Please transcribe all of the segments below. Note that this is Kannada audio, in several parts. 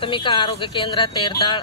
ಪ್ರಾಥಮಿಕ ಆರೋಗ್ಯ ಕೇಂದ್ರ ತೇರ್ದಾಳ್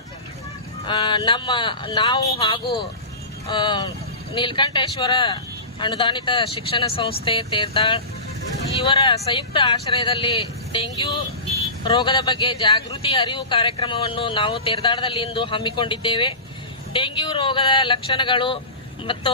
ನಾವು ಹಾಗೂ ನೀಲಕಂಠೇಶ್ವರ ಅನುದಾನಿತ ಶಿಕ್ಷಣ ಸಂಸ್ಥೆ ತೇರ್ದಾಳ್ ಇವರ ಸಂಯುಕ್ತ ಆಶ್ರಯದಲ್ಲಿ ಡೆಂಗ್ಯೂ ರೋಗದ ಬಗ್ಗೆ ಜಾಗೃತಿ ಅರಿವು ಕಾರ್ಯಕ್ರಮವನ್ನು ನಾವು ತೇರ್ದಾಳದಲ್ಲಿ ಇಂದು ಹಮ್ಮಿಕೊಂಡಿದ್ದೇವೆ. ಡೆಂಗ್ಯೂ ರೋಗದ ಲಕ್ಷಣಗಳು ಮತ್ತು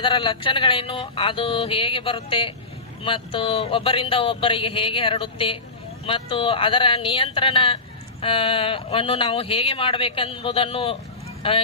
ಅದರ ಲಕ್ಷಣಗಳೇನು, ಅದು ಹೇಗೆ ಬರುತ್ತೆ ಮತ್ತು ಒಬ್ಬರಿಂದ ಒಬ್ಬರಿಗೆ ಹೇಗೆ ಹರಡುತ್ತೆ ಮತ್ತು ಅದರ ನಿಯಂತ್ರಣವನ್ನು ನಾವು ಹೇಗೆ ಮಾಡಬೇಕೆಂಬುದನ್ನು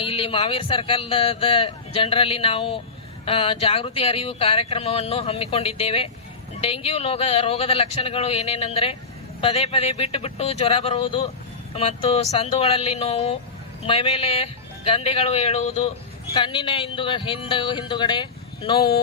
ಇಲ್ಲಿ ಮಾವೀರ್ ಸರ್ಕಲ್ದ ಜನರಲ್ಲಿ ನಾವು ಜಾಗೃತಿ ಅರಿವು ಕಾರ್ಯಕ್ರಮವನ್ನು ಹಮ್ಮಿಕೊಂಡಿದ್ದೇವೆ. ಡೆಂಗ್ಯೂ ರೋಗದ ಲಕ್ಷಣಗಳು ಏನೇನೆಂದರೆ ಪದೇ ಪದೇ ಬಿಟ್ಟು ಜ್ವರ ಬರುವುದು ಮತ್ತು ಸಂದುಗಳಲ್ಲಿ ನೋವು, ಮೈಮೇಲೆ ಗಂಧೆಗಳು ಏಳುವುದು, ಕಣ್ಣಿನ ಹಿಂದುಗಡೆ ನೋವು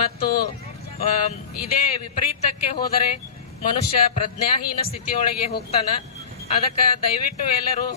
ಮತ್ತು ಇದೇ ವಿಪರೀತಕ್ಕೆ ಹೋದರೆ ಮನುಷ್ಯ ಪ್ರಜ್ಞಾಹೀನ ಸ್ಥಿತಿಯೊಳಗೆ ಹೋಗ್ತಾನೆ. ಅದಕ್ಕೆ ದಯವಿಟ್ಟು ಎಲ್ಲರೂ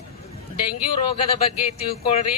ಡೆಂಗ್ಯೂ ರೋಗದ ಬಗ್ಗೆ ತಿಳ್ಕೊಳ್ರಿ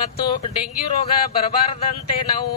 ಮತ್ತು ಡೆಂಗ್ಯೂ ರೋಗ ಬರಬಾರದಂತೆ ನಾವು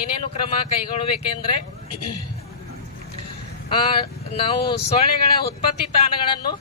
ಏನೇನು ಕ್ರಮ ಕೈಗೊಳ್ಳಬೇಕೆಂದರೆ ನಾವು ಸೊಳ್ಳೆಗಳ ಉತ್ಪತ್ತಿ ತಾಣಗಳನ್ನು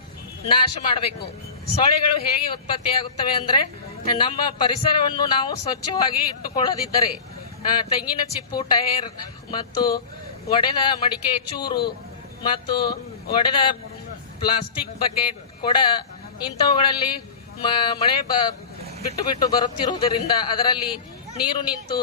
ನಾಶ ಮಾಡಬೇಕು. ಸೊಳ್ಳೆಗಳು ಹೇಗೆ ಉತ್ಪತ್ತಿಯಾಗುತ್ತವೆ ಅಂದರೆ ನಮ್ಮ ಪರಿಸರವನ್ನು ನಾವು ಸ್ವಚ್ಛವಾಗಿ ಇಟ್ಟುಕೊಳ್ಳದಿದ್ದರೆ ತೆಂಗಿನ ಚಿಪ್ಪು, ಟೈರ್ ಮತ್ತು ಒಡೆದ ಮಡಿಕೆ ಚೂರು ಮತ್ತು ಒಡೆದ ಪ್ಲಾಸ್ಟಿಕ್ ಬಕೆಟ್, ಕೊಡ ಇಂಥವುಗಳಲ್ಲಿ ಮಳೆ ಬಿಟ್ಟು ಬರುತ್ತಿರುವುದರಿಂದ ಅದರಲ್ಲಿ ನೀರು ನಿಂತು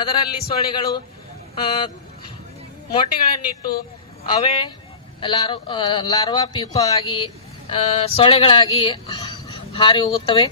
ಅದರಲ್ಲಿ ಸೊಳ್ಳೆಗಳು ಮೊಟ್ಟೆಗಳನ್ನಿಟ್ಟು ಅವೇ ಲಾರ್ವಾ ಪ್ಯೂಪ ಆಗಿ ಸೊಳ್ಳೆಗಳಾಗಿ ಹಾರಿ ಹೋಗುತ್ತವೆ.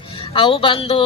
ಅವು ಬಂದು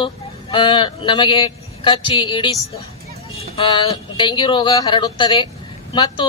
ನಮಗೆ ಕಚ್ಚಿ ಇಡೀ ಡೆಂಗ್ಯೂ ರೋಗ ಹರಡುತ್ತದೆ. ಮತ್ತು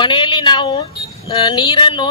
ಮನೆಯಲ್ಲಿ ನಾವು ನೀರನ್ನು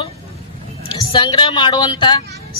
ಸಂಗ್ರಹ ಮಾಡುವಂಥ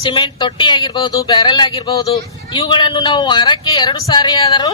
ಸಿಮೆಂಟ್ ತೊಟ್ಟಿ ಆಗಿರ್ಬೋದು, ಬ್ಯಾರೆಲ್ ಆಗಿರ್ಬೋದು, ಇವುಗಳನ್ನು ನಾವು ವಾರಕ್ಕೆ 2 ಸಾರಿ ಆದರೂ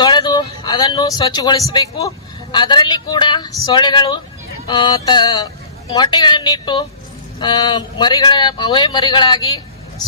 ತೊಳೆದು ಅದನ್ನು ಸ್ವಚ್ಛಗೊಳಿಸಬೇಕು. ಅದರಲ್ಲಿ ಕೂಡ ಸೊಳ್ಳೆಗಳು ಮೊಟ್ಟೆಗಳನ್ನಿಟ್ಟು ಅವೇ ಮರಿಗಳಾಗಿ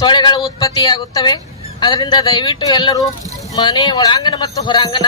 ಸೊಳ್ಳೆಗಳು ಉತ್ಪತ್ತಿಯಾಗುತ್ತವೆ. ಅದರಿಂದ ದಯವಿಟ್ಟು ಎಲ್ಲರೂ ಮನೆ ಒಳಾಂಗಣ ಮತ್ತು ಹೊರಾಂಗಣ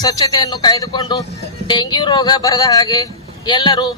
ಸ್ವಚ್ಛತೆಯನ್ನು ಕಾಯ್ದುಕೊಂಡು ಡೆಂಗ್ಯೂ ರೋಗ ಬರದ ಹಾಗೆ ಎಲ್ಲರೂ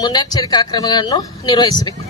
ಮುನ್ನೆಚ್ಚರಿಕಾ ಕ್ರಮಗಳನ್ನು ನಿರ್ವಹಿಸಬೇಕು.